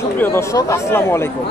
সুপ্রিয় দর্শক, আসসালামু আলাইকুম।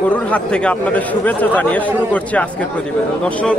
গরুর হাট থেকে আপনাদের শুভেচ্ছা জানিয়ে শুরু করছি আজকের প্রতিবেদন। দর্শক,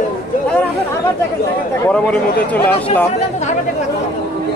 বরাবরের মধ্যে চলে আসলাম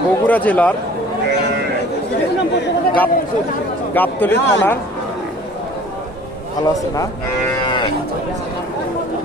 বগুড়া জেলার গাবতলী থানার, ভালো আছে না,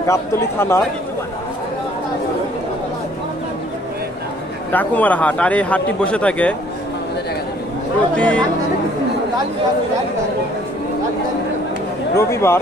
গাবতলী থানার ডাকুমারা হাট। আর এই হাটটি বসে থাকে প্রতি রবিবার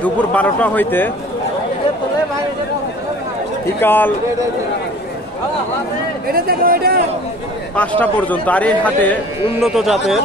দুপুর 12টা হইতে বিকাল 5টা পর্যন্ত। আর এই হাটে উন্নত জাতের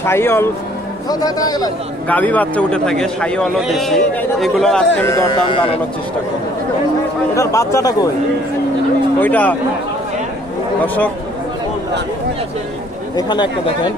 শাহিওয়াল গাভী বাচ্চা উঠে থাকে, শাহিওয়াল ও দেশি। এগুলোর আজকে আমি দরদাম জানানোর চেষ্টা করব। এটার বাচ্চাটা কই? ওইটা দর্শক, এখানে একটা দেখেন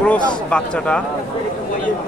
ক্রস বাচ্চাটা,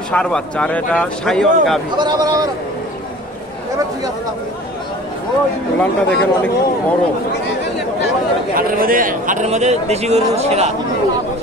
ষাঁড় বাচ্চা, আর এটা শাহিওয়াল গাভী। ওলানটা দেখেন অনেক বড়। হাটের মধ্যে দেশি গরু সেরা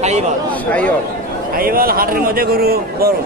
শাহিওয়াল। শাহিওয়াল হাটের মধ্যে গরু বড়।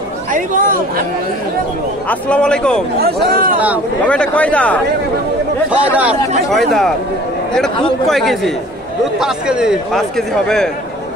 আসসালামু আলাইকুম। বাবা, এটা কয় দাঁত? 6 দাঁত। এটা দুধ কয় কেজি? দুধ 5 কেজি। 5 কেজি হবে।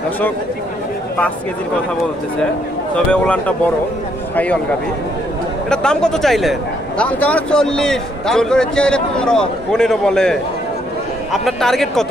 দর্শক, 5 কেজির কথা বলতেছে, তবে ওলানটা বড়, শাহিওয়াল গাভী। এটার দাম কত চাইলে? দাম তো 40, দাম করে চাইলে 15 বলে। আপনার টার্গেট কত?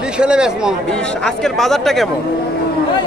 20 হলে বেচবো। 20। আজকের বাজারটা কেমন?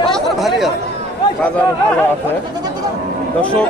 বাজার ভারী আছে, বাজার ভালো আছে। দর্শক,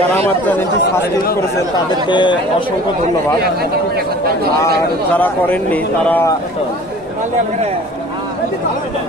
যারা আমার চ্যানেলটি সাবস্ক্রাইব করেছেন তাদেরকে অসংখ্য ধন্যবাদ। আর যারা করেননি তারা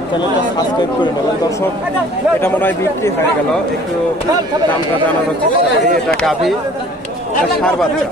চ্যানেলটা সাবস্ক্রাইব করে নেবেন। দর্শক, এটা মনে হয় বিক্রি হয়ে গেল, একটু দামটা জানার হচ্ছে। এটা গাভী, ষাঁড় বাচ্চা।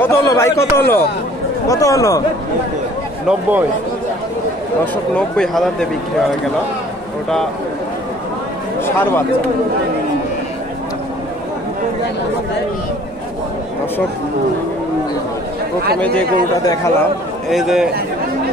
কত হলো ভাই? কত হলো? 90। দর্শক, 90,000 দিয়ে বিক্রি হয়ে গেল। ওটা ষাঁড় বাচ্চা। দর্শক, প্রথমে যে গরুটা দেখালাম, এই যে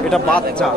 এটা বাচ্চা,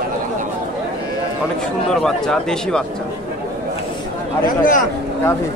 অনেক সুন্দর বাচ্চা, দেশি বাচ্চা। আর এটা গাভী।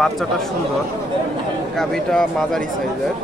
বাচ্চাটা সুন্দর, গাভীটা মাঝারি সাইজের।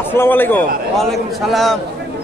আসসালামু আলাইকুম। ওয়ালাইকুম সালাম।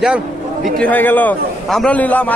যান, বিক্রি হয়ে গেল। আমরা নিলাম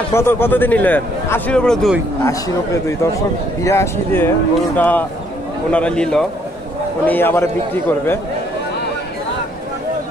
কত দিয়ে নিলেন? 80-র উপরে 2। 80-র উপরে 2। দর্শক, 82 দিয়ে গরুটা ওনারা নিল, উনি আবার বিক্রি করবে।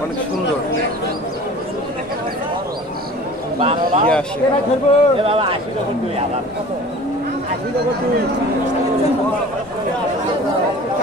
অনেক সুন্দর। 82।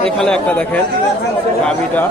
এখানে একটা দেখেন গাভীটা,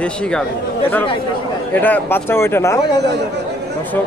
দেশি গাভী। এটা বাচ্চা, ওইটা না দর্শক,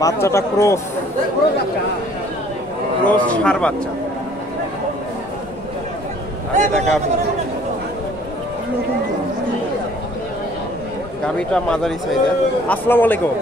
বাচ্চাটা ক্রস ষাঁড় বাচ্চা। আর এটা গাভী, গাভীটা মাঝারি সাইজের। আসসালামু আলাইকুম।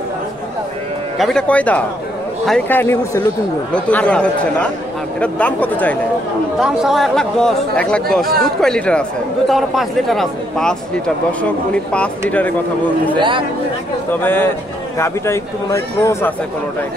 গাভীটা কয় দাঁত? হাই খায় নি করছে নতুন হচ্ছে না। এটার দাম কত চাইলে? দাম চাওয়া 1,10,000। 1,10,000। দুধ কয় লিটার আছে? দুধ আমার 5 লিটার আছে। 5 লিটার। দর্শক, উনি 5 লিটারের কথা বলতেছে, তবে গাভীটা একটু মনে হয় ক্রস আছে কোনোটাই।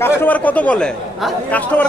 কাস্টমার কত বলে? কাস্টমার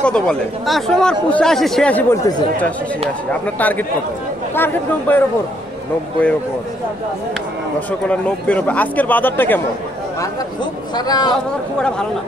85-86 বলতেছে। 85-86। আপনার টার্গেট কত? টার্গেট 90-এর উপর। 90-এর উপর। দর্শক, ওনার 90-এর উপর। আজকের বাজারটা কেমন? বাজার খুব খারাপ, বাজার খুব একটা ভালো না।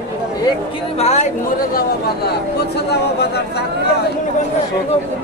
ভাই মরে যাওয়া বাজার, পচে যাওয়া বাজার।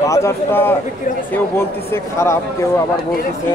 বাজারটা কেউ বলতেছে খারাপ, কেউ আবার বলতেছে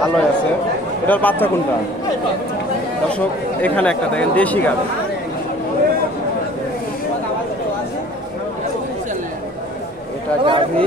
ভালোই আছে। এটার বাচ্চা কোনটা? দর্শক, এখানে একটা দেখেন দেশি গাভী। এটা গাভী।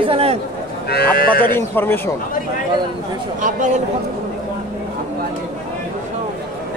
হাটবাজার ইনফরমেশন।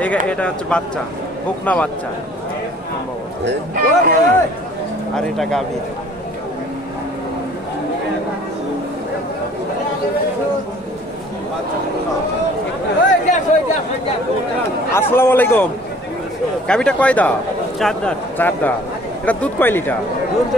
এটা হচ্ছে বাচ্চা, বকনা বাচ্চা। আর এটা গাভী। আসসালামু আলাইকুম। গাভীটা কয় দাঁত? 4 দাঁত। 4 দাঁত। এটা দুধ কয় লিটার? দুধ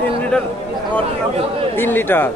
3 লিটার। 3 লিটার।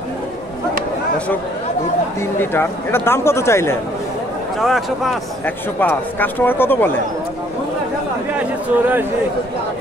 দর্শক, দুধ 3 লিটার। এটার দাম কত চাইলেন? চাওয়া 105। 105। কাস্টমার কত বলে?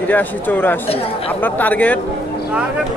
83 84। আপনার টার্গেট? টার্গেট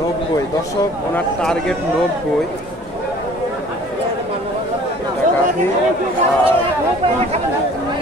90। দর্শক, ওনার টার্গেট 90।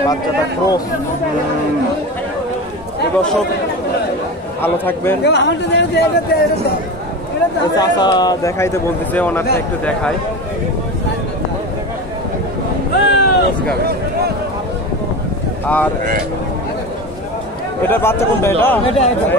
বাচ্চাটা ক্রস। দর্শক, ভালো থাকবেন। চাচা দেখাইতে বলতেছে, ওনারটা একটু দেখাই। আর এটা বাচ্চা কোনটা?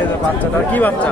এটা বাচ্চাটা কি বাচ্চা?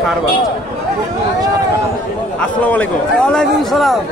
ষাঁড় বাচ্চা। আসসালামু আলাইকুম। ওয়ালাইকুম সালাম।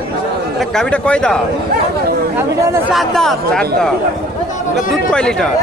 গাভীটা কয় দাঁত? গাভীটা হলো 4 দাঁত। 4 দাঁত। এটা দুধ কয় লিটার?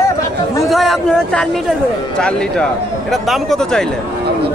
দুধ হয় আপনার 4 লিটার করে। 4 লিটার। এটার দাম কত চাইলে?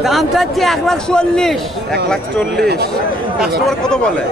দাম চাচ্ছি 1,40,000। 1,40,000। কাস্টমার কত বলে?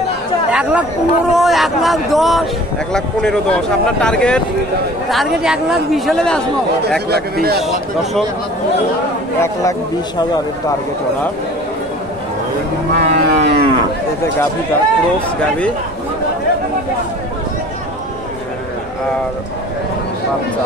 1,15,000, 1,10,000। 1,15,10। আপনার টার্গেট? টার্গেট 1,20,000 হলে বেচবো। 1,20,000। দর্শক, 1,20,000 টার্গেট ওনার। এতে গাভীটা ক্রস গাভী। আর বাচ্চা।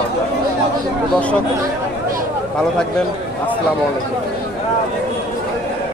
দর্শক, ভালো থাকবেন। আসসালামু আলাইকুম।